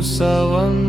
सवम्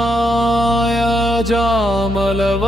आपदुद्धारणाय जामलवद्धाय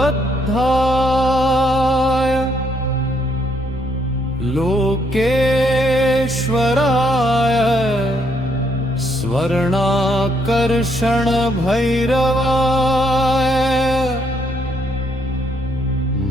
लोकेश्वराय स्वर्णाकर्षण भैरवाय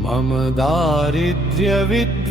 मम दारिद्र्य विद्वेषणाय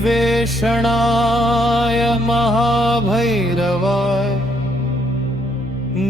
महाभैरवाय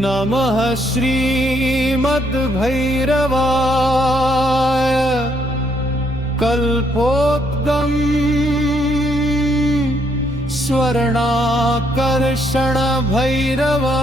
नमः श्रीमद्भैरवाय कल्पोद्गम स्वर्णाकर्षण भैरवाय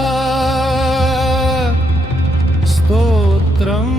स्तोत्रम्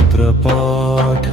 स्तोत्रपाठ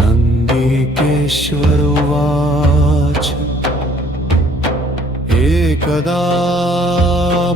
नन्दिकेश्वर उवाच एकदा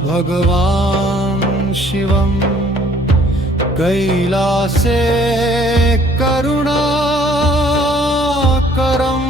भगवान् शिवं कैलासे करुणाकरम्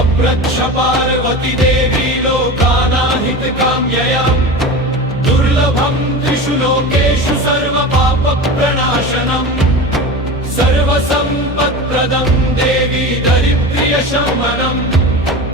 अप्रच्छ पार्वती देवी लोकानाहितकाम्यया दुर्लभं त्रिषु लोकेषु सर्वपापप्रणाशनम् सर्वसम्पत्प्रदं देवी दरिद्र्यशमनं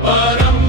परम्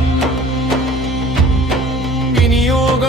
विनियोग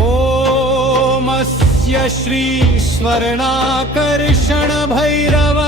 ओमस्य श्री स्वर्णाकर्षण भैरव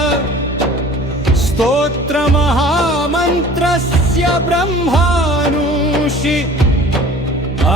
स्तोत्र महामन्त्रस्य ब्रह्मानुषि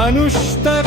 अनुष्टक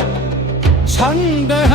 छन्दः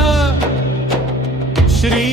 श्री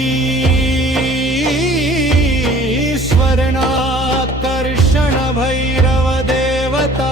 स्वर्णाकर्षण भैरव देवता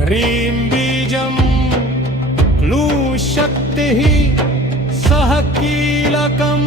ह्रीं बीजं क्लूं शक्तिः सह कीलकं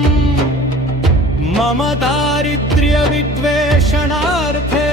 मम दारिद्र्य विद्वेषणार्थे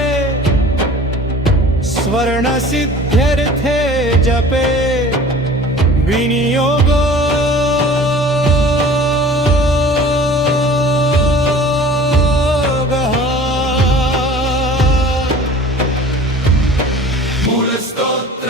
स्वर्णसिद्ध्यर्थे जपे विनियोगो मूलस्तोत्र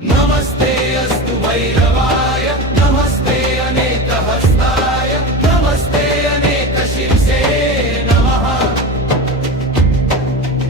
नमस्ते अस्तु भैरवाय नमस्ते अनेकहस्ताय नमस्ते अनेकशिरसे नमः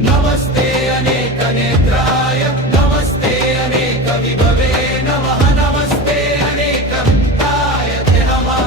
नमस्ते अनेकनेत्राय नमस्ते अनेकविभवे नमः नमस्ते अनेकन्ताय ते नमः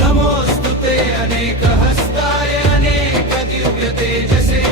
नमोऽस्तु ते अनेकहस्ताय अनेकदिव्यतेजसे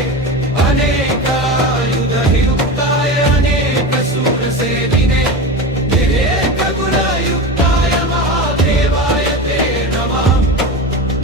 अनेकायुधयुक्ताय अनेकशूरसेविने निरेकगुणयुक्ताय महादेवाय ते नमः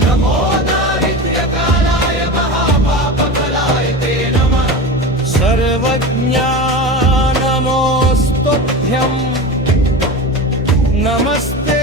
नमो दारिद्र्यकालाय महापापकलाय ते नमः सर्वज्ञा नमोस्तुभ्यं नमस्ते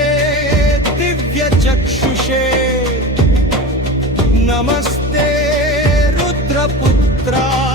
दिव्यचक्षुषे नमस्ते रुद्रपुत्राय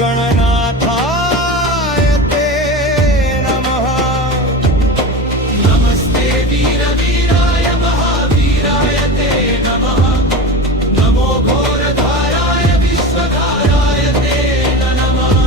गणनाथाय ते नमः नमस्ते वीरवीराय महावीराय ते नमः नमो घोरधाराय विश्वधाराय ते नमः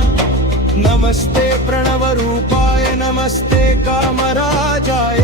नमस्ते प्रणवरूपाय नमस्ते कामराजाय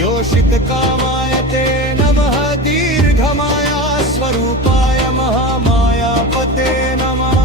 योषितकामाय ते नमः दीर्घमाया स्वरूपाय महामायापते नमः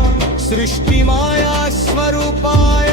सृष्टिमाया स्वरूपाय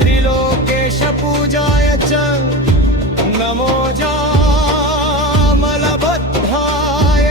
त्रिलोकेशपूजाय च नमो जामलबद्धाय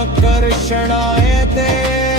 स्वर्णाकर्षणाय ते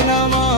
नमः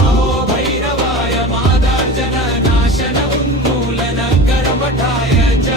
नमो भैरवाय मादार्जन नाशन उन्मूलन कर्मठाय च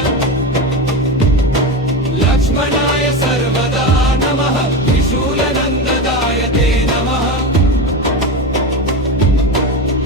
लक्ष्मणाय सर्वदा नमः त्रिशूलनन्ददाय ते नमः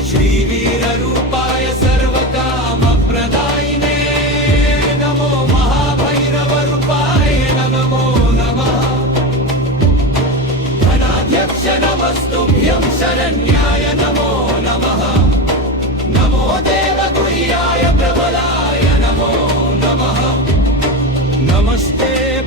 श्रीवीररूपाय सर्वकामप्रदायिने नमो महाभैरवरूपाय नमो नमः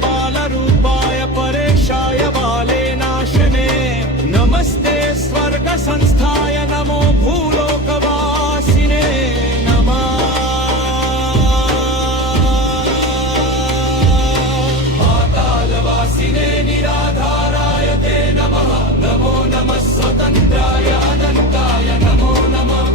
बालरूपाय परेशाय बाले नाशने नमस्ते स्वर्ग संस्थाय नमो भूलोकवासिने नमः पातालवासिने निराधाराय ते नमः नमो नमः स्वतन्त्राय अनन्ताय नमो नमः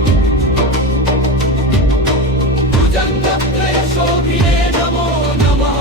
भुजङ्गत्रयशोभिने नमो नमः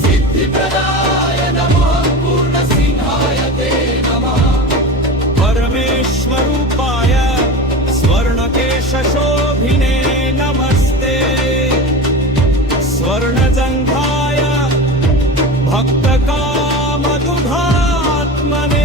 सिद्धिप्रदाय नमः पूर्णसिंहाय ते नमः परमेश्वरूपाय स्वर्णकेशशोभिने नमस्ते स्वर्णजङ्घाय भक्तकामदुघात्मने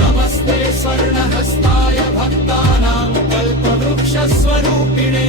नमस्ते स्वर्णहस्ताय भक्तानां कल्पवृक्षस्वरूपिणे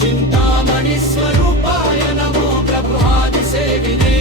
चिन्तामणिस्वरूपाय नमो प्रभादिसेविने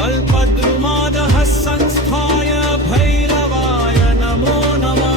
कल्पद्रुमादः संस्थाय भैरवाय नमो नमः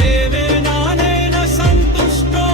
देवेनानेन सन्तुष्टो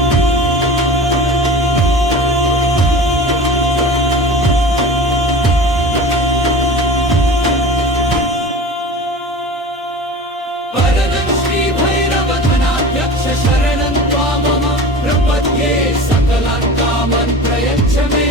वरदं श्रीभैरवधनाध्यक्ष शरणं त्वामम प्रपद्ये सकलान् कामान् प्रयच्छ मे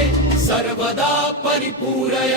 सर्वदा परिपूरय